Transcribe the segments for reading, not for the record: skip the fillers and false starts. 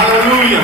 Aleluya.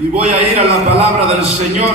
Y voy a ir a la palabra del Señor,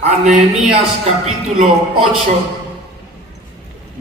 a Nehemías capítulo 8,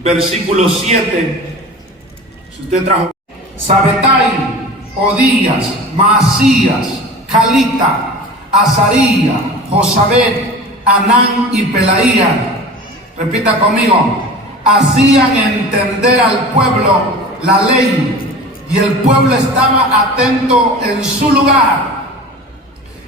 versículo 7. Si usted trajo Sabetai, Odías, Maasías, Calita, Azaría, Josabet, Anán y Pelaía. Repita conmigo. Hacían entender al pueblo la ley, y el pueblo estaba atento en su lugar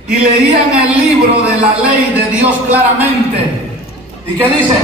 y leían el libro de la ley de Dios claramente. ¿Y qué dice?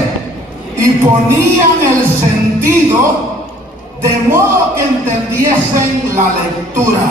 Y ponían el sentido de modo que entendiesen la lectura.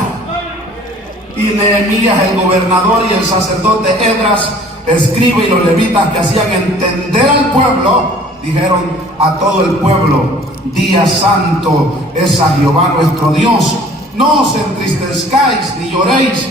Y Nehemías, el gobernador, y el sacerdote Esdras, escribe, y los levitas que hacían entender al pueblo, dijeron a todo el pueblo: día santo es a Jehová nuestro Dios. No os entristezcáis ni lloréis,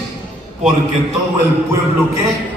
porque todo el pueblo que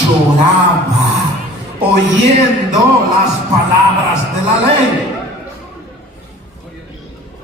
lloraba oyendo las palabras de la ley.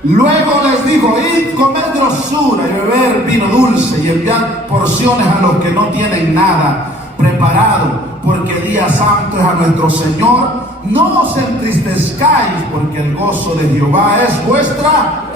Luego les dijo: id, comed grosura y beber vino dulce, y enviad porciones a los que no tienen nada preparado, porque día santo es a nuestro Señor. No os entristezcáis, porque el gozo de Jehová es vuestra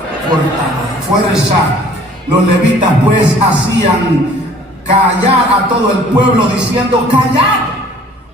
fuerza. Los levitas pues hacían callar a todo el pueblo, diciendo: callad,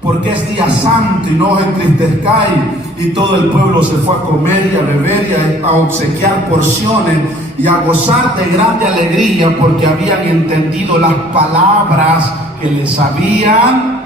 porque es día santo, y no os entristezcáis. Y todo el pueblo se fue a comer y a beber y a obsequiar porciones y a gozar de grande alegría, porque habían entendido las palabras que les habían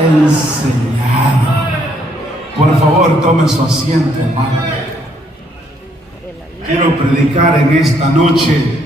enseñado. Por favor, tome su asiento, hermano. Quiero predicar en esta noche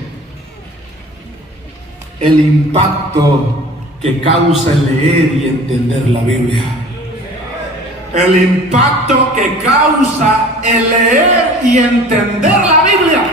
el impacto que causa el leer y entender la Biblia. El impacto que causa el leer y entender la Biblia.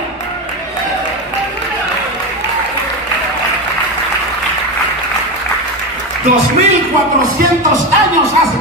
$2400 años hace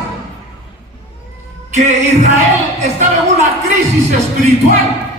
que Israel estaba en una crisis espiritual,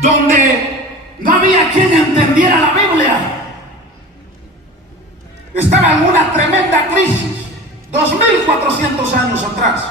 donde no había quien entendiera la Biblia. Estaba en una tremenda crisis, 2400 años atrás,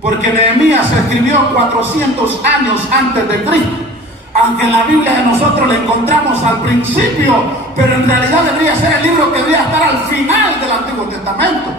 porque Nehemías se escribió 400 años antes de Cristo. Aunque en la Biblia de nosotros le encontramos al principio, pero en realidad debería ser el libro que debería estar al final del Antiguo Testamento,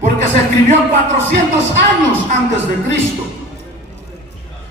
porque se escribió 400 años antes de Cristo.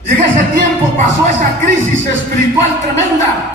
Y en ese tiempo pasó esa crisis espiritual tremenda.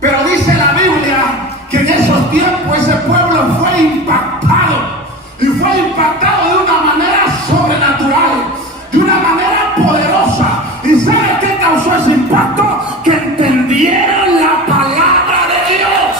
Pero dice la Biblia que en esos tiempos ese pueblo fue impactado. Y fue impactado de una manera sobrenatural, de una manera poderosa. ¿Y sabe qué causó ese impacto? Que entendieron la palabra de Dios.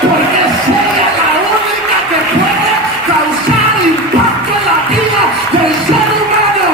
Porque es ella la única que puede causar impacto en la vida del ser humano.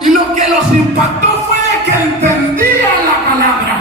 Y lo que los impactó fue que entendían la palabra.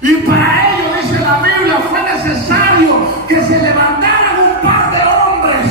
Y para ello, dice la Biblia, fue necesario que se levantaran un par de hombres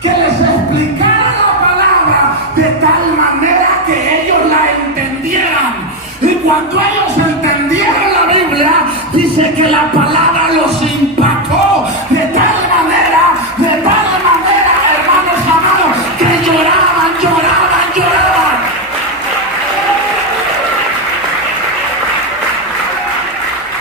que les explicaran la palabra de tal manera que ellos la entendieran. Y cuando ellos entendieron la Biblia, dice que la palabra los impactó de tal manera, hermanos amados, que lloraban.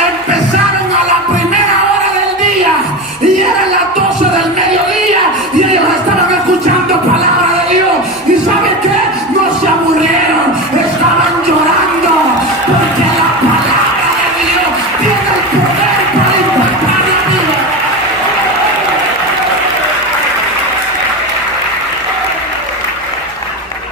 Empezaron a la primera hora del día y eran las 12 del mediodía y ellos estaban escuchando palabra de Dios. ¿Y saben qué? No se aburrieron, estaban llorando porque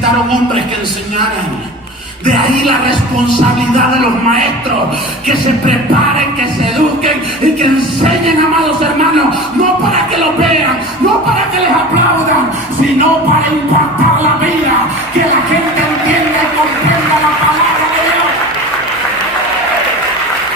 necesitaron hombres que enseñaran. De ahí la responsabilidad de los maestros, que se preparen, que se eduquen y que enseñen, amados hermanos, no para que lo vean, no para que les aplaudan, sino para impactar la vida, que la gente entienda y comprenda la palabra de Dios.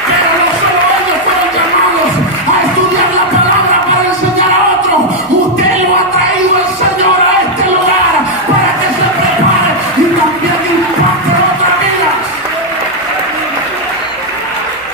Pero no solo ellos fueron llamados a estudiar la palabra para enseñar a otros. Usted lo ha traído el Señor a este lugar para que se prepare y también impacte otra vida.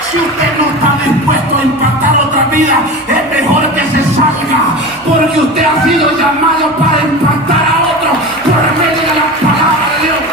Si usted no está dispuesto a impactar otra vida, es mejor que se salga, porque usted ha sido llamado para impactar a otros por medio de la palabra de Dios.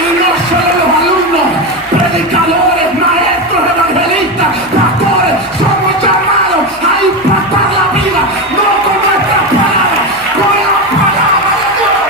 Y no solo los alumnos, predicadores, maestros, evangelistas, pastores, somos llamados a impactar la vida, no con nuestras palabras, con la palabra de Dios.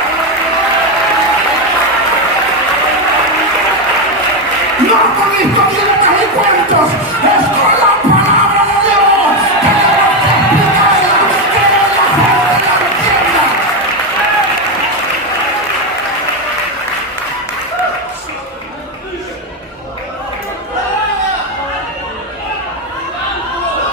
No con historietas y cuentos, es con la palabra de Dios, que debemos explicarla, que la gente la entienda.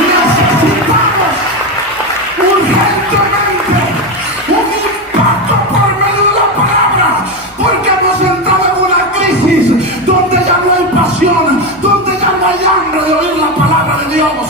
Necesitamos urgentemente un impacto por medio de la palabra, porque hemos entrado en una crisis donde ya no hay pasión, donde ya no hay hambre de oír la palabra de Dios.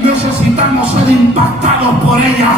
Necesitamos ser impactados por ella.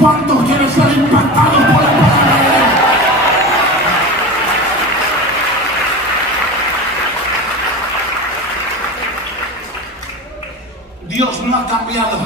¿Cuántos quieren ser impactados por la palabra de Dios? Dios no ha cambiado.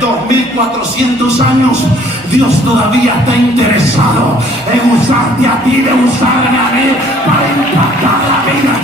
2400 años, Dios todavía está interesado en usarte a ti, de usarme a mí para impactar la vida.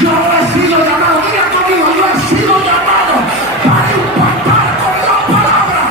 Yo he sido llamado, diga conmigo, yo he sido llamado para impactar con la palabra.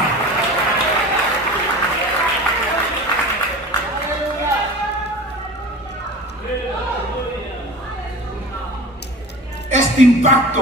Este impacto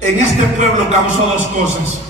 en este pueblo causó dos cosas.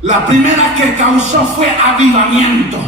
La primera que causó fue avivamiento.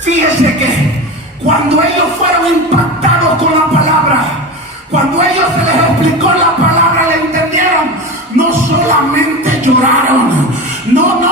Fíjese que cuando ellos fueron impactados con la palabra, cuando ellos se les explicó la palabra, le entendieron, no solamente lloraron, no.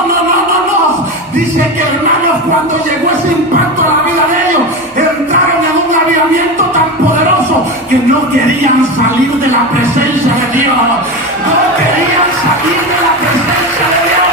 Dice que, hermanos, cuando llegó ese impacto a la vida de ellos, entraron en un avivamiento tan poderoso que no querían salir de la presencia de Dios. No querían salir de la presencia de Dios.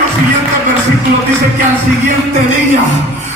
Los siguientes versículos dicen que al siguiente día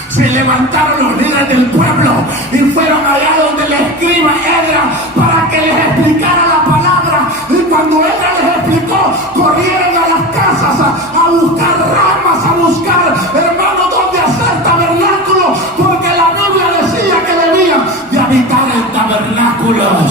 se levantaron los líderes del pueblo y fueron allá donde el escriba Edra para que les explicara la palabra. Y cuando Edra les explicó, corrieron a las casas a buscar ramas, a buscar, hermanos, donde hacer tabernáculos, porque la Biblia decía que debían de habitar en tabernáculos.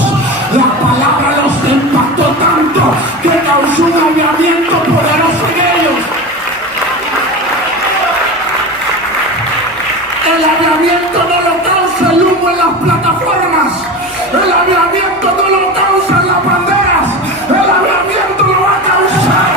La palabra los impactó tanto que causó un avivamiento poderoso en ellos. El avivamiento no lo causa el humo en las plataformas. El avivamiento no lo causa en las banderas. El avivamiento lo va a causar.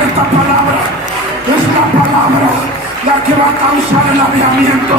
Esta palabra es la palabra la que va a causar el avivamiento.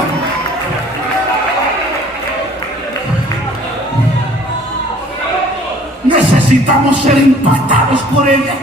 Necesitamos ser impactados por ella.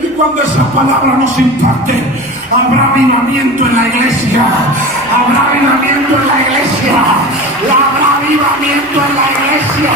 Y cuando esa palabra nos impacte, Habrá avivamiento en la iglesia. Habrá avivamiento en la iglesia. Habrá avivamiento en la iglesia.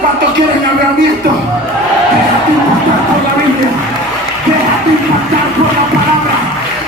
¿Cuántos quieren avivamiento? Déjate impactar por la Biblia. Déjate impactar por la palabra.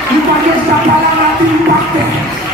Y cuando esa palabra te impacte,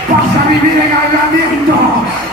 vas a vivir en avivamiento.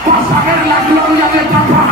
Vas a ver la gloria de papá.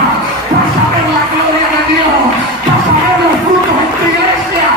Vas a ver la gloria de Dios. Vas a ver los frutos en tu iglesia.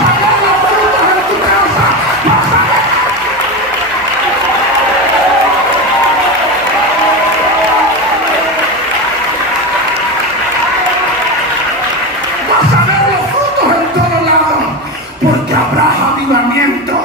Vas a ver los frutos en tu casa. Vas a ver. Vas a ver los frutos en todos lados. Porque habrá avivamiento.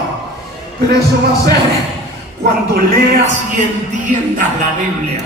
Pero eso va a ser cuando leas y entiendas la Biblia.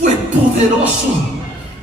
Fue poderoso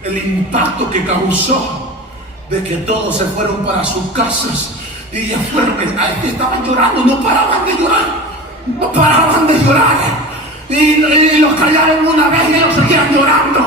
el impacto que causó de que todos se fueron para sus casas y ya fueron, estaban llorando, no paraban de llorar, no paraban de llorar. Y los callaron una vez y ellos seguían llorando.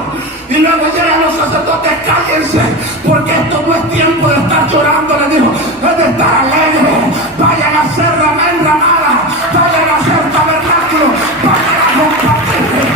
Y luego llegan los sacerdotes, cállense, porque esto no es tiempo de estar llorando, le dijo, es de estar alegre. Vayan a hacer ramada, vayan a hacer tabernáculo, vayan a compartir.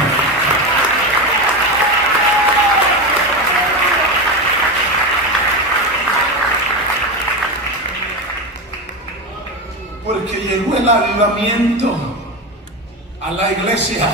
Porque llegó el avivamiento a la iglesia,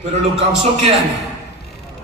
pero lo causó ¿quién?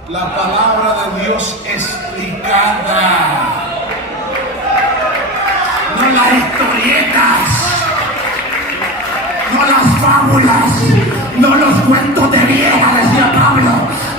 La palabra de Dios explicada, no las historietas, no las fábulas, no los cuentos de vieja, decía Pablo,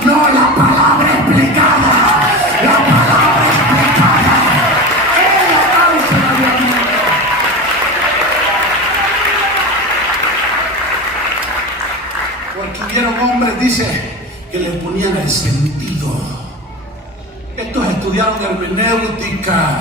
no, la palabra explicada, la palabra explicada. Ella causa el avivamiento. Porque hubieron hombres, dice, que le ponían el sentido. Estos estudiaron hermenéutica.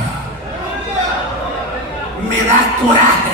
Me da coraje,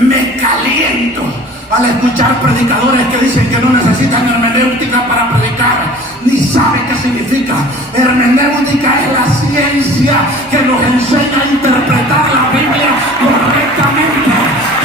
me caliento al escuchar predicadores que dicen que no necesitan hermenéutica para predicar, ni saben qué significa. Hermenéutica es la ciencia que nos enseña a interpretar la Biblia correctamente.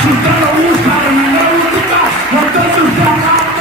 Si usted no usa hermenéutica, entonces usted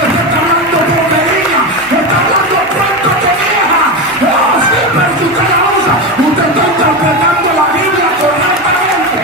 está hablando porquería, está hablando cuentos de vieja. Oh, sí, pero si usted la usa, usted está interpretando la Biblia correctamente.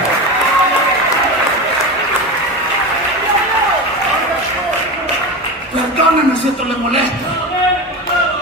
Perdóneme si esto le molesta.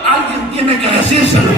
Alguien tiene que decírselo.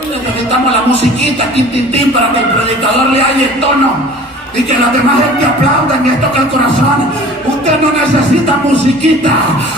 Hoy necesitamos la musiquita, tin, tin, tin, para que el predicador le haya el tono y que la demás gente aplaudan y le toque el corazón. Usted no necesita musiquita,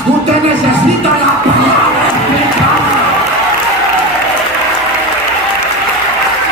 usted necesita la palabra explicada.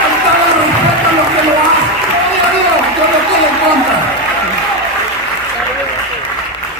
Con todo el respeto a lo que lo hace. Yo no estoy en contra.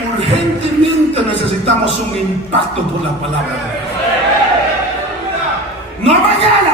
Urgentemente necesitamos un impacto por la palabra de Dios. No mañana,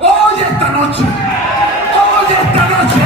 hoy esta noche, hoy esta noche.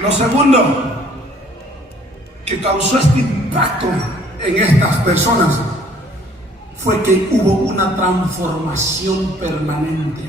Lo segundo que causó este impacto en estas personas fue que hubo una transformación permanente.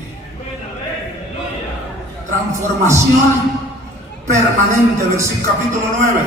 Transformación permanente, versículo capítulo 9.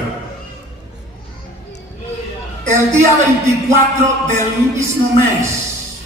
El día 24 del mismo mes,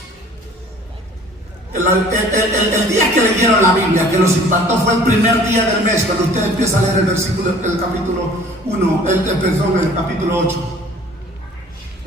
el día que leyeron la Biblia, que los impactó, fue el primer día del mes, cuando usted empieza a leer el versículo, el capítulo 1, el capítulo 8.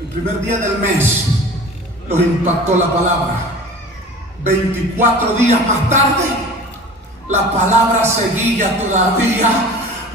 El primer día del mes los impactó la palabra. 24 días más tarde, la palabra seguía todavía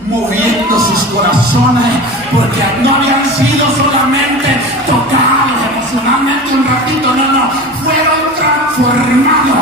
moviendo sus corazones, porque no habían sido solamente tocados emocionalmente un ratito, no, fueron transformados.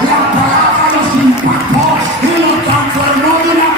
La palabra los impactó y los transformó de una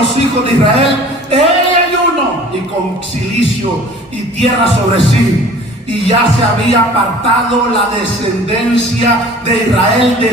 los hijos de Israel en ayuno y con cilicio y tierra sobre sí. Y ya se había apartado la descendencia de Israel de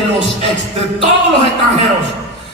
todos los extranjeros.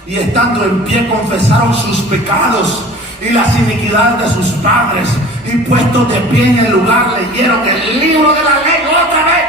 Y estando en pie confesaron sus pecados y las iniquidades de sus padres. Y puestos de pie en el lugar leyeron el libro de la ley otra vez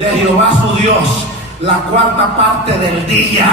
de Jehová su Dios, la cuarta parte del día.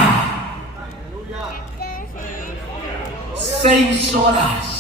6 horas.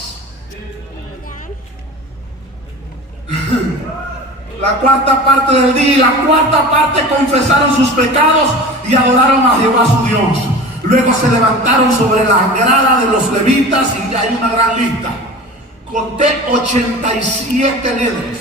La cuarta parte del día y la cuarta parte confesaron sus pecados y adoraron a Jehová su Dios. Luego se levantaron sobre la grada de los levitas y ya hay una gran lista. Conté 87 líderes,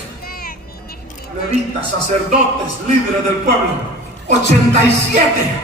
levitas, sacerdotes, líderes del pueblo. 87.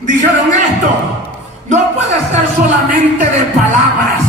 Dijeron esto: no puede ser solamente de palabras.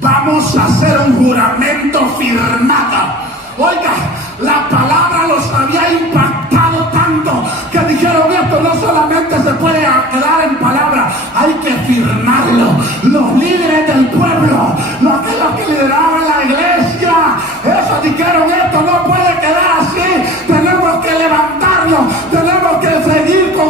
Vamos a hacer un juramento firmado. Oiga, la palabra los había impactado tanto que dijeron esto no solamente se puede quedar en palabra, hay que firmarlo. Los líderes del pueblo, aquellos que lideraban la iglesia, esos dijeron esto no puede quedar así, tenemos que levantarlo, tenemos que seguir con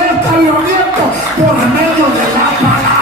este avivamiento por medio de la palabra.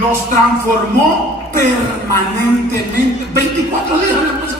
Nos transformó permanentemente. 24 días le pasó.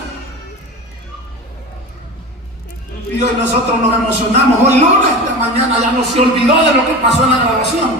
Y hoy nosotros nos emocionamos. Hoy lunes de mañana ya no se olvidó de lo que pasó en la grabación.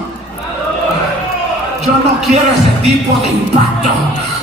Yo no quiero ese tipo de impacto.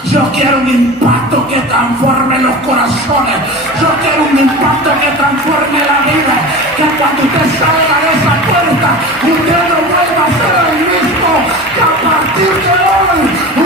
Yo quiero un impacto que transforme los corazones. Yo quiero un impacto que transforme la vida. Que cuando usted salga de esa puerta, usted no vuelva a ser el mismo. Que a partir de hoy,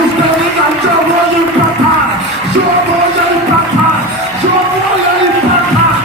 usted diga: yo voy a impactar. Yo voy a impactar. Yo voy a impactar.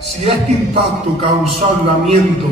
Si este impacto causó avivamiento,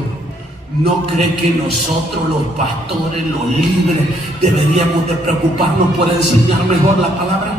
¿no cree que nosotros los pastores, los líderes, deberíamos de preocuparnos por enseñar mejor la palabra?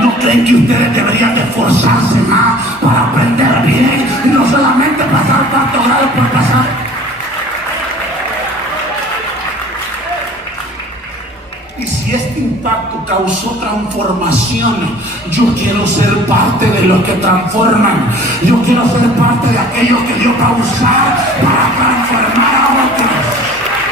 ¿No creen que ustedes deberían de esforzarse más para aprender bien y no solamente pasar pastorales por pasar? Y si este impacto causó transformación, yo quiero ser parte de los que transforman. Yo quiero ser parte de aquellos que Dios va a usar para transformar a otros.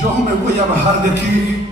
Yo me voy a bajar de aquí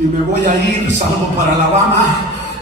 y me voy a ir, salgo para Alabama.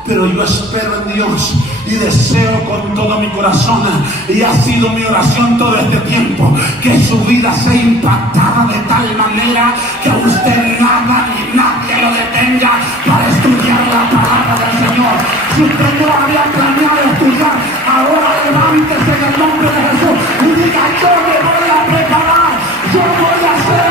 Pero yo espero en Dios y deseo con todo mi corazón, y ha sido mi oración todo este tiempo, que su vida sea impactada de tal manera que a usted nada ni nadie lo detenga para estudiar la palabra del Señor. Si usted no había planeado estudiar, ahora levántese en el nombre de Jesús y diga: yo me voy a preparar, yo voy a ser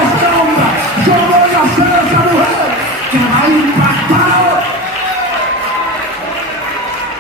ese hombre, yo voy a ser esa mujer que va a impactar.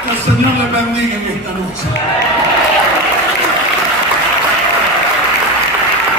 Que el Señor les bendiga en esta noche.